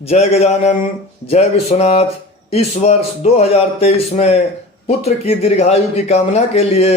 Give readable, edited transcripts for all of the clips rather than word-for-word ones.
जय गजानन, जय विश्वनाथ। इस वर्ष 2023 में पुत्र की दीर्घायु की कामना के लिए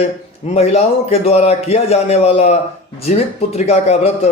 महिलाओं के द्वारा किया जाने वाला जीवित पुत्रिका का व्रत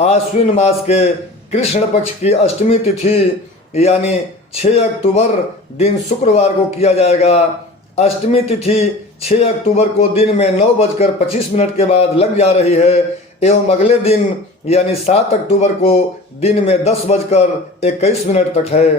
आश्विन मास के कृष्ण पक्ष की अष्टमी तिथि यानी 6 अक्टूबर दिन शुक्रवार को किया जाएगा। अष्टमी तिथि 6 अक्टूबर को दिन में 9:25 के बाद लग जा रही है एवं अगले दिन यानी 7 अक्टूबर को दिन में 10:21 तक है।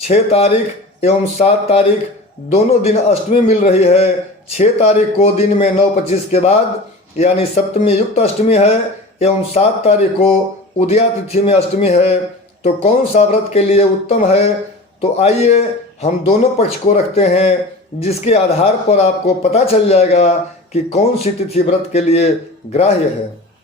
6 तारीख एवं 7 तारीख दोनों दिन अष्टमी मिल रही है। 6 तारीख को दिन में 9:25 के बाद यानी सप्तमी युक्त अष्टमी है एवं 7 तारीख को उदया तिथि में अष्टमी है। तो कौन सा व्रत के लिए उत्तम है, तो आइए हम दोनों पक्ष को रखते हैं, जिसके आधार पर आपको पता चल जाएगा कि कौन सी तिथि व्रत के लिए ग्राह्य है।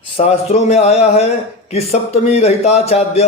शास्त्रों में आया है कि सप्तमी रहिताचाद्य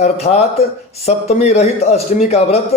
अर्थात सप्तमी रहित अष्टमी का व्रत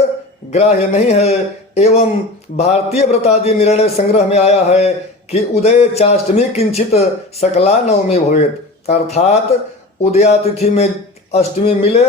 ग्राह्य नहीं है एवं भारतीय व्रतादि निर्णय संग्रह में आया है कि उदय चाष्टमी किंचित सकला नवमी भवेत् अर्थात उदया तिथि में अष्टमी मिले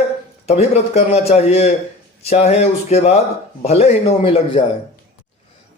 तभी व्रत करना चाहिए, चाहे उसके बाद भले ही नवमी लग जाए।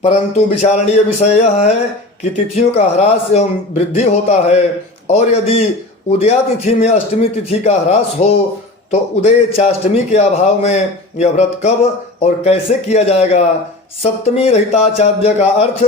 परंतु विचारणीय विषय यह है कि तिथियों का ह्रास एवं वृद्धि होता है और यदि उदया तिथि में अष्टमी तिथि का ह्रास हो तो उदय चाष्टमी के अभाव में यह व्रत कब और कैसे किया जाएगा। सप्तमी रहिताचाद्य का अर्थ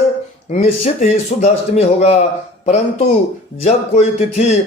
निश्चित ही शुद्ध अष्टमी होगा, परंतु जब कोई तिथि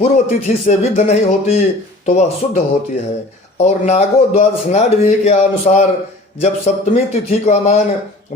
पूर्व तिथि से विद्ध नहीं होती तो वह शुद्ध होती है। और नागो द्वादश नाड विधि के अनुसार जब सप्तमी तिथि का मान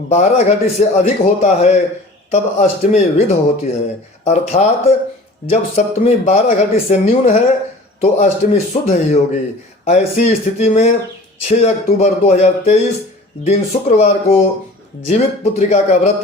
12 घटी से अधिक होता है तब अष्टमी विद्ध होती है, अर्थात जब सप्तमी 12 घटी से न्यून है तो अष्टमी शुद्ध ही होगी। ऐसी स्थिति में 6 अक्टूबर 2023 दिन शुक्रवार को जीवित पुत्रिका का व्रत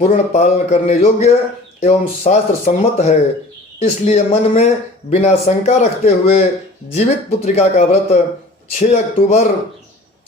पूर्ण पालन करने योग्य एवं शास्त्र सम्मत है। इसलिए मन में बिना शंका रखते हुए जीवित पुत्रिका का व्रत 6 अक्टूबर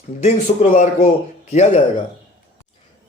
दिन शुक्रवार को किया जाएगा।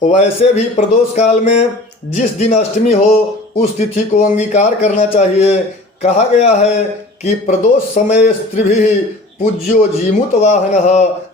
वैसे भी प्रदोष काल में जिस दिन अष्टमी हो उस तिथि को अंगीकार करना चाहिए। कहा गया है कि प्रदोष समय स्त्रीभिः पूज्यो जीमूत वाहन,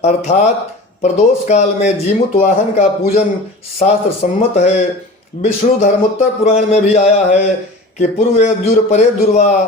अर्थात प्रदोष काल में जीमूत वाहन का पूजन शास्त्र सम्मत है। विष्णु धर्मोत्तर पुराण में भी आया है कि पूर्वे द्युर परे दुर्वा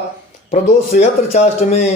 प्रदोष यत्र चाष्टमी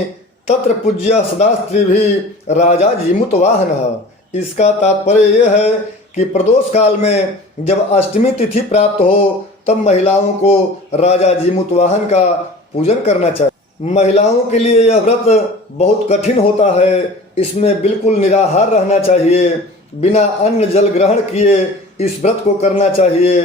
तत्र पूज्य सदा स्त्रीभिः राजा जीमूत वाहन। इसका तात्पर्य यह है कि प्रदोष काल में जब अष्टमी तिथि प्राप्त हो तब महिलाओं को राजा जीमूत वाहन का पूजन करना चाहिए। महिलाओं के लिए यह व्रत बहुत कठिन होता है, इसमें बिल्कुल निराहार रहना चाहिए, बिना अन्न जल ग्रहण किए इस व्रत को करना चाहिए।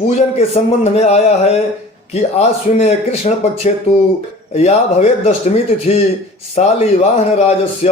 पूजन के संबंध में आया है कि आश्विने कृष्ण पक्षे तु या भवेद् अष्टमी तिथि शाली वाहन राजस्य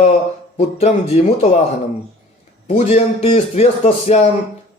पुत्रम जीमूत वाहनम पूजयन्ति स्त्रियस्तस्यां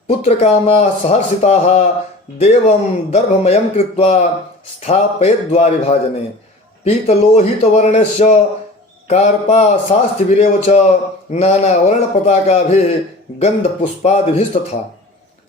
पुत्रकामा सहर्षिताः देवं दर्भमयं कृत्वा स्थापयेत् द्वारिभाजने पीतलोहितवर्णस्य कार्पा शास्त्रविरेव च नानावर्ण पताकाभिः गंधपुष्पादिभिस्तथा।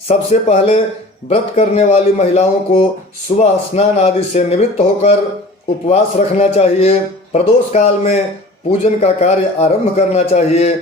सबसे पहले व्रत करने वाली महिलाओं को सुबह स्नान आदि से निवृत्त होकर उपवास रखना चाहिए। प्रदोष काल में पूजन का कार्य आरंभ करना चाहिए।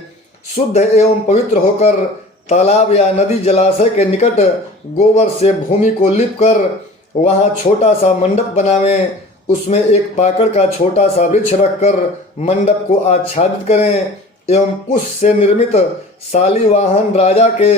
शुद्ध एवं पवित्र होकर तालाब या नदी जलाशय के निकट गोबर से भूमि को लीपकर वहां छोटा सा मंडप बनावें। उसमें एक पाकड़ का छोटा सा वृक्ष रखकर मंडप को आच्छादित करें एवं कुश से निर्मित शालीवाहन राजा के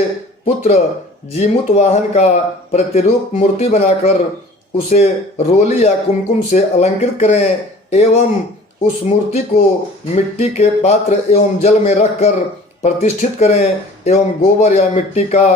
पुत्र जीमूत वाहन का प्रतिरूप मूर्ति बनाकर उसे रोली या कुमकुम से अलंकृत करें एवं उस मूर्ति को मिट्टी के पात्र एवं जल में रखकर प्रतिष्ठित करें एवं गोबर या मिट्टी का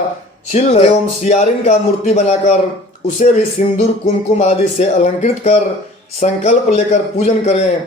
चिल्ह एवं सियारिन का मूर्ति बनाकर उसे भी सिंदूर कुमकुम आदि से अलंकृत कर संकल्प लेकर पूजन करें।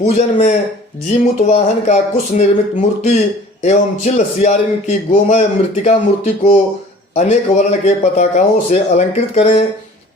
पूजन में जीमूत वाहन का कुश निर्मित मूर्ति एवं चिल्ह सियारिन की गोमय मृतिका मूर्ति को अनेक वर्ण के पताकाओं से अलंकृत करें।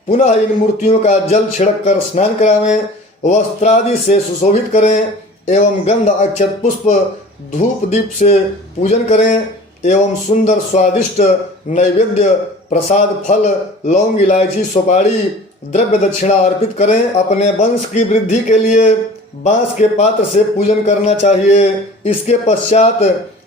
पुनः इन मूर्तियों का जल छिड़क कर स्नान करावें, वस्त्रादि से सुशोभित करें एवं गंध अक्षत पुष्प धूप दीप से पूजन करें एवं सुंदर स्वादिष्ट नैवेद्य प्रसाद फल लौंग इलायची सुपारी द्रव्य दक्षिणा अर्पित करें। अपने वंश की वृद्धि के लिए बांस के पात्र से पूजन करना चाहिए। इसके पश्चात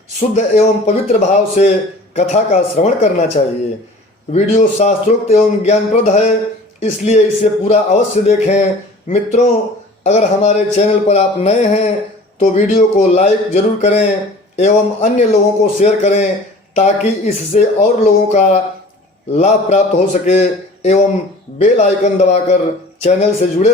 शुद्ध एवं पवित्र भाव से कथा का श्रवण करना चाहिए। वीडियो शास्त्रोक्त एवं ज्ञानप्रद है, इसलिए इसे पूरा अवश्य देखें। मित्रों, अगर हमारे चैनल पर आप नए हैं तो वीडियो को लाइक जरूर करें एवं अन्य लोगों को शेयर करें, ताकि इससे और लोगों का लाभ प्राप्त हो सके। एवं बेल आइकन दबाकर चैनल से जुड़े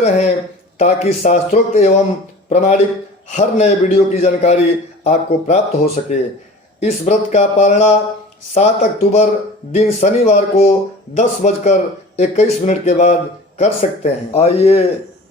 रहें, ताकि शास्त्रोक्त एवं प्रमाणिक हर नए वीडियो की जानकारी आपको प्राप्त हो सके। इस व्रत का पालना 7 अक्टूबर दिन शनिवार को 10:21 के बाद कर सकते हैं। आइए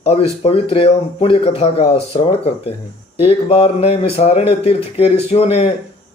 अब इस पवित्र एवं पुण्य कथा का श्रवण करते हैं। एक बार नैमिषारण्य तीर्थ के ऋषियों ने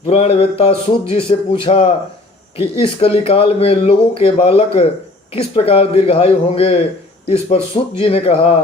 पुराणवेत्ता सूत जी से पूछा कि इस कलिकाल में लोगों के बालक किस प्रकार दीर्घायु होंगे। इस पर सूत जी ने कहा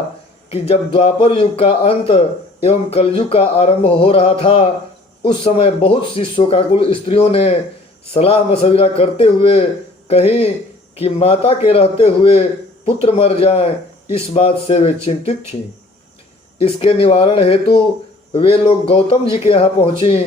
कि जब द्वापर युग का अंत एवं कलयुग का आरंभ हो रहा था, उस समय बहुत सी शोकाकुल स्त्रियों ने सलाह मशविरा करते हुए कही कि माता के रहते हुए पुत्र मर जाएं। इस बात से वे चिंतित थीं। इसके निवारण हेतु वे लोग गौतम जी के यहाँ पहुंची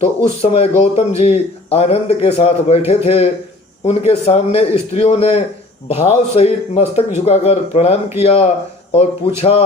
तो उस समय गौतम जी आनंद के साथ बैठे थे। उनके सामने स्त्रियों ने भाव सहित मस्तक झुकाकर प्रणाम किया और पूछा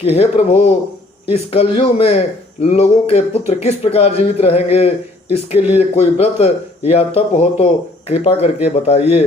कि हे प्रभु, इस कलयुग में लोगों के पुत्र किस प्रकार जीवित रहेंगे। इसके लिए कोई व्रत या तप हो तो कृपा करके बताइए।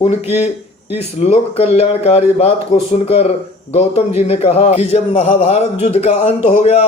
उनकी इस लोक कल्याणकारी बात को सुनकर गौतम जी ने कहा कि जब महाभारत युद्ध का अंत हो गया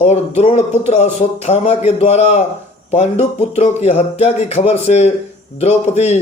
और द्रोण पुत्र अश्वत्थामा के द्वारा पांडु पुत्रों की हत्या की खबर से द्रौपदी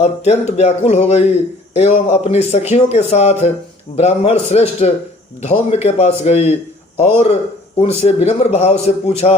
अत्यंत व्याकुल हो गई एवं अपनी सखियों के साथ ब्राह्मण श्रेष्ठ धौम्य के पास गई और उनसे विनम्र भाव से पूछा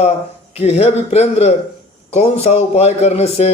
कि हे विप्रेंद्र, कौन सा उपाय करने से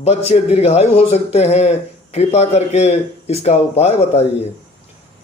बच्चे दीर्घायु हो सकते हैं, कृपा करके इसका उपाय बताइए।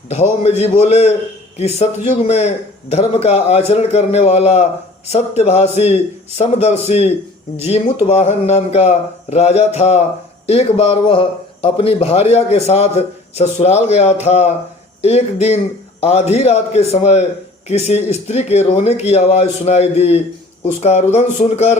धौम्य जी बोले कि सतयुग में धर्म का आचरण करने वाला सत्यभाषी समदर्शी जीमूत वाहन नाम का राजा था। एक बार वह अपनी भार्या के साथ ससुराल गया था। एक दिन आधी रात के समय किसी स्त्री के रोने की आवाज़ सुनाई दी। उसका रुदन सुनकर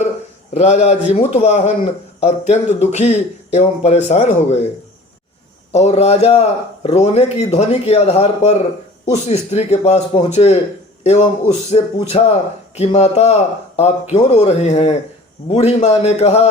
राजा जीमूत वाहन अत्यंत दुखी एवं परेशान हो गए और राजा रोने की ध्वनि के आधार पर उस स्त्री के पास पहुँचे एवं उससे पूछा कि माता, आप क्यों रो रही हैं। बूढ़ी माँ ने कहा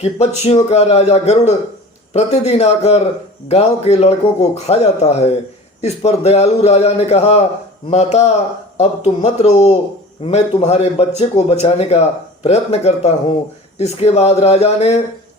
कि पक्षियों का राजा गरुड़ प्रतिदिन आकर गांव के लड़कों को खा जाता है। इस पर दयालु राजा ने कहा, माता, अब तुम मत रो, मैं तुम्हारे बच्चे को बचाने का प्रयत्न करता हूँ। इसके बाद राजा ने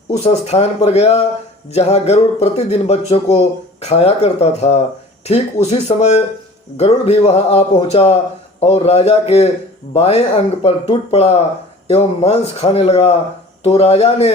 उस स्थान पर गया जहाँ गरुड़ प्रतिदिन बच्चों को खाया करता था। ठीक उसी समय गरुड़ भी वहाँ आ पहुँचा और राजा के बाएं अंग पर टूट पड़ा एवं मांस खाने लगा। तो राजा ने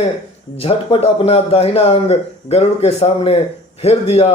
झटपट अपना दाहिना अंग गरुड़ के सामने फेर दिया।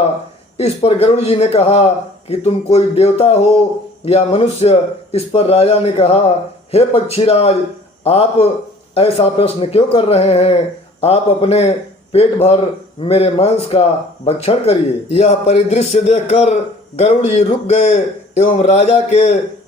इस पर गरुड़ जी ने कहा कि तुम कोई देवता हो या मनुष्य। इस पर राजा ने कहा, हे पक्षीराज, आप ऐसा प्रश्न क्यों कर रहे हैं। आप अपने पेट भर मेरे मांस का भक्षण करिए। यह परिदृश्य देखकर गरुड़ जी रुक गए एवं राजा के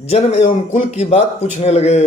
जन्म एवं कुल की बात पूछने लगे।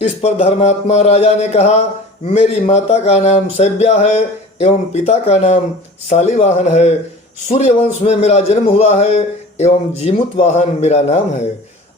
इस पर धर्मात्मा राजा ने कहा, मेरी माता का नाम सैव्या है एवं पिता का नाम शालिवाहन है। सूर्यवंश में मेरा जन्म हुआ है एवं जीमूत वाहन मेरा नाम है।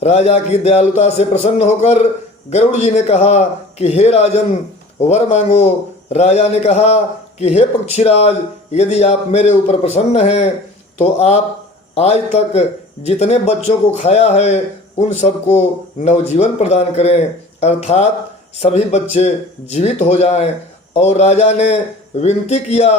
राजा की दयालुता से प्रसन्न होकर गरुड़ जी ने कहा कि हे राजन, वर मांगो। राजा ने कहा कि हे पक्षीराज, यदि आप मेरे ऊपर प्रसन्न हैं तो आप आज तक जितने बच्चों को खाया है उन सबको नवजीवन प्रदान करें, अर्थात सभी बच्चे जीवित हो जाएं। और राजा ने विनती किया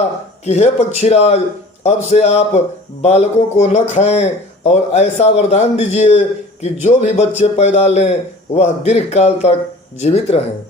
कि हे पक्षीराज, अब से आप बालकों को न खाएं और ऐसा वरदान दीजिए कि जो भी बच्चे पैदा लें वह दीर्घ काल तक जीवित रहें।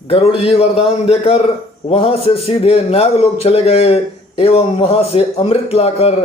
गरुड़ जी वरदान देकर वहां से सीधे नागलोक चले गए एवं वहां से अमृत लाकर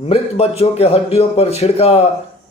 मृत बच्चों के हड्डियों पर छिड़का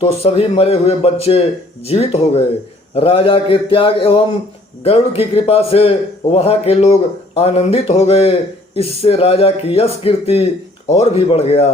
तो सभी मरे हुए बच्चे जीवित हो गए। राजा के त्याग एवं गरुड़ की कृपा से वहां के लोग आनंदित हो गए। इससे राजा की यश कीर्ति और भी बढ़ गया।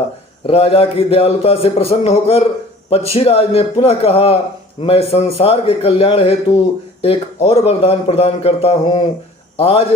राजा की दयालुता से प्रसन्न होकर पक्षीराज ने पुनः कहा, मैं संसार के कल्याण हेतु एक और वरदान प्रदान करता हूँ। आज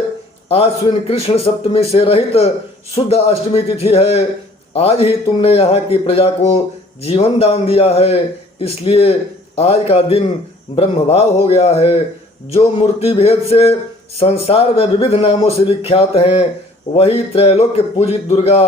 आश्विन कृष्ण सप्तमी से रहित शुद्ध अष्टमी तिथि है। आज ही तुमने यहाँ की प्रजा को जीवन दान दिया है, इसलिए आज का दिन ब्रह्मभाव हो गया है। जो मूर्ति भेद से संसार में विविध नामों से विख्यात हैं, वही त्रैलोक्य पूजित दुर्गा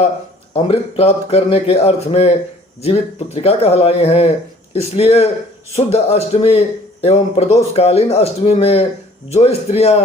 अमृत प्राप्त करने के अर्थ में जीवित पुत्रिका कहलाई हैं। इसलिए शुद्ध अष्टमी एवं प्रदोषकालीन अष्टमी में जो स्त्रियां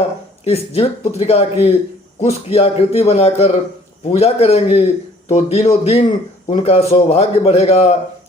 इस जीवित पुत्रिका की कुश की आकृति बनाकर पूजा करेंगी तो दिनों दिन उनका सौभाग्य बढ़ेगा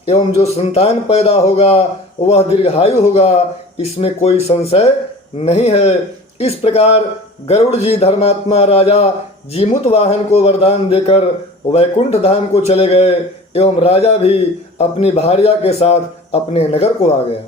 एवं जो संतान पैदा होगा वह दीर्घायु होगा, इसमें कोई संशय नहीं है। इस प्रकार गरुड़ जी धर्मात्मा राजा जीमूत वाहन को वरदान देकर वैकुंठ धाम को चले गए एवं राजा भी अपनी भार्या के साथ अपने नगर को आ गया।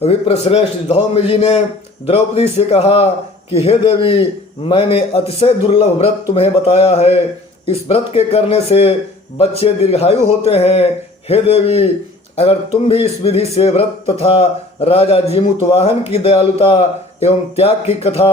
विप्रश्रेष्ठ धौम्य जी ने द्रौपदी से कहा कि हे देवी, मैंने अतिशय दुर्लभ व्रत तुम्हें बताया है। इस व्रत के करने से बच्चे दीर्घायु होते हैं। हे देवी, अगर तुम भी इस विधि से व्रत तथा राजा जीमूत वाहन की दयालुता एवं त्याग की कथा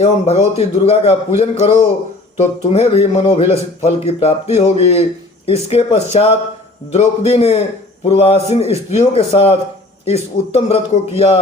एवं भगवती दुर्गा का पूजन करो तो तुम्हें भी मनोभिलषित फल की प्राप्ति होगी। इसके पश्चात द्रौपदी ने पूर्वासीन स्त्रियों के साथ इस उत्तम व्रत को किया।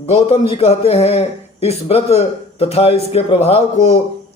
गौतम जी कहते हैं, इस व्रत तथा इसके प्रभाव को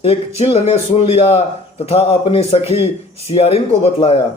एक चिल्ह ने सुन लिया तथा अपनी सखी सियारिन को बतलाया।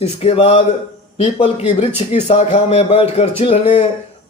इसके बाद पीपल की वृक्ष की शाखा में बैठकर चिल्ह ने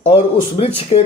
और उस वृक्ष के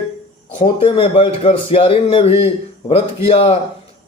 खोते में बैठकर सियारिन ने भी व्रत किया।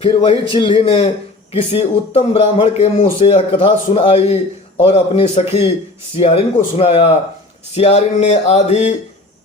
फिर वही चिल्ही ने किसी उत्तम ब्राह्मण के मुंह से यह कथा सुनाई और अपनी सखी सियारिन को सुनाया। सियारिन ने आधी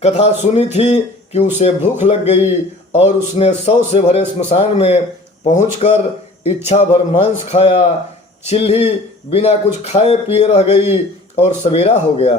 कथा सुनी थी कि उसे भूख लग गई और उसने 100 से भरे स्मशान में पहुंचकर इच्छा भर मांस खाया। चिल्ही बिना कुछ खाए पिए रह गई और सवेरा हो गया।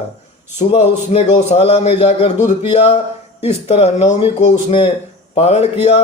सुबह उसने गौशाला में जाकर दूध पिया। इस तरह नवमी को उसने पारण किया।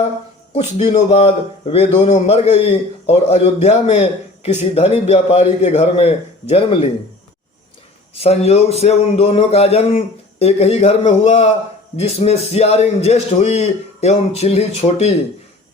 कुछ दिनों बाद वे दोनों मर गई और अयोध्या में किसी धनी व्यापारी के घर में जन्म ली। संयोग से उन दोनों का जन्म एक ही घर में हुआ, जिसमें सियारिन ज्येष्ठ हुई एवं चिल्ही छोटी।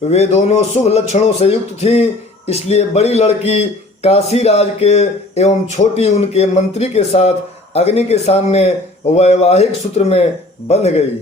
वे दोनों शुभ लक्षणों से युक्त थीं, इसलिए बड़ी लड़की काशी राज के एवं छोटी उनके मंत्री के साथ अग्नि के सामने वैवाहिक सूत्र में बंध गई।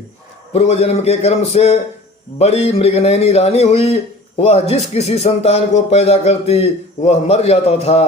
पूर्व जन्म के कर्म से बड़ी मृगनयनी रानी हुई। वह जिस किसी संतान को पैदा करती वह मर जाता था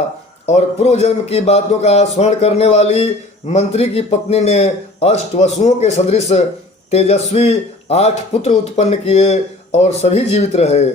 और पूर्व जन्म की बातों का स्मरण करने वाली मंत्री की पत्नी ने अष्टवसुओं के सदृश तेजस्वी 8 पुत्र उत्पन्न किए और सभी जीवित रहे।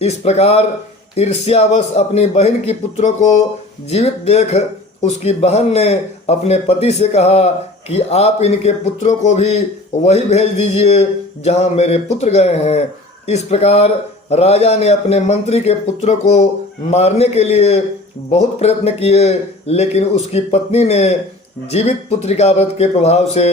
इस प्रकार ईर्ष्यावश अपनी बहन की पुत्रों को जीवित देख उसकी बहन ने अपने पति से कहा कि आप इनके पुत्रों को भी वही भेज दीजिए जहां मेरे पुत्र गए हैं। इस प्रकार राजा ने अपने मंत्री के पुत्रों को मारने के लिए बहुत प्रयत्न किए, लेकिन उसकी पत्नी ने जीवित पुत्रिका व्रत के प्रभाव से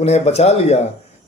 उन्हें बचा लिया।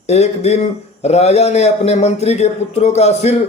एक दिन राजा ने अपने मंत्री के पुत्रों का सिर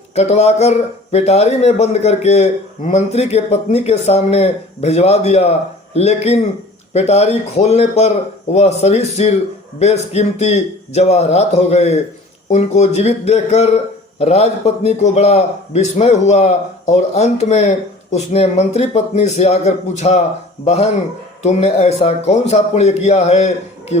कटवाकर पेटारी में बंद करके मंत्री के पत्नी के सामने भिजवा दिया, लेकिन पेटारी खोलने पर वह सभी सिर बेशकीमती जवाहरात हो गए। उनको जीवित देखकर राजपत्नी को बड़ा विस्मय हुआ और अंत में उसने मंत्री पत्नी से आकर पूछा, बहन, तुमने ऐसा कौन सा पुण्य किया है कि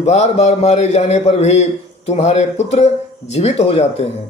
बार बार मारे जाने पर भी तुम्हारे पुत्र जीवित हो जाते हैं।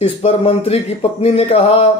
इस पर मंत्री की पत्नी ने कहा,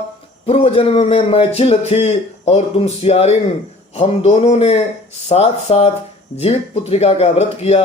पूर्व जन्म में मैं चिल्ह थी और तुम सियारिन, हम दोनों ने साथ साथ जीवित पुत्रिका का व्रत किया,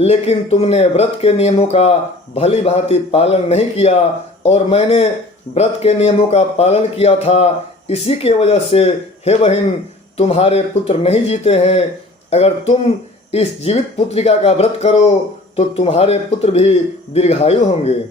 लेकिन तुमने व्रत के नियमों का भली भांति पालन नहीं किया और मैंने व्रत के नियमों का पालन किया था। इसी के वजह से हे बहन, तुम्हारे पुत्र नहीं जीते हैं। अगर तुम इस जीवित पुत्रिका का व्रत करो तो तुम्हारे पुत्र भी दीर्घायु होंगे।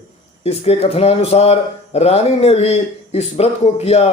इसके कथनानुसार रानी ने भी इस व्रत को किया।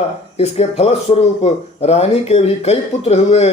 इसके फलस्वरूप रानी के भी कई पुत्र हुए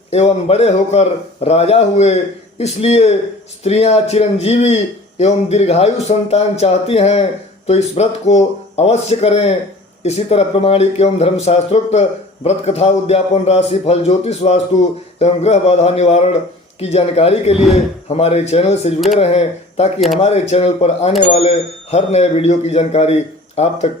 एवं बड़े होकर राजा हुए। इसलिए स्त्रियां चिरंजीवी एवं दीर्घायु संतान चाहती हैं तो इस व्रत को अवश्य करें। इसी तरह प्रमाणिक एवं धर्मशास्त्रोक्त व्रत कथा, उद्यापन, राशि फल, ज्योतिष, वास्तु एवं ग्रह बाधा निवारण की जानकारी के लिए हमारे चैनल से जुड़े रहें, ताकि हमारे चैनल पर आने वाले हर नए वीडियो की जानकारी आप तक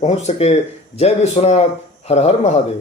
पहुंच सके। जय विश्वनाथ, हर हर महादेव।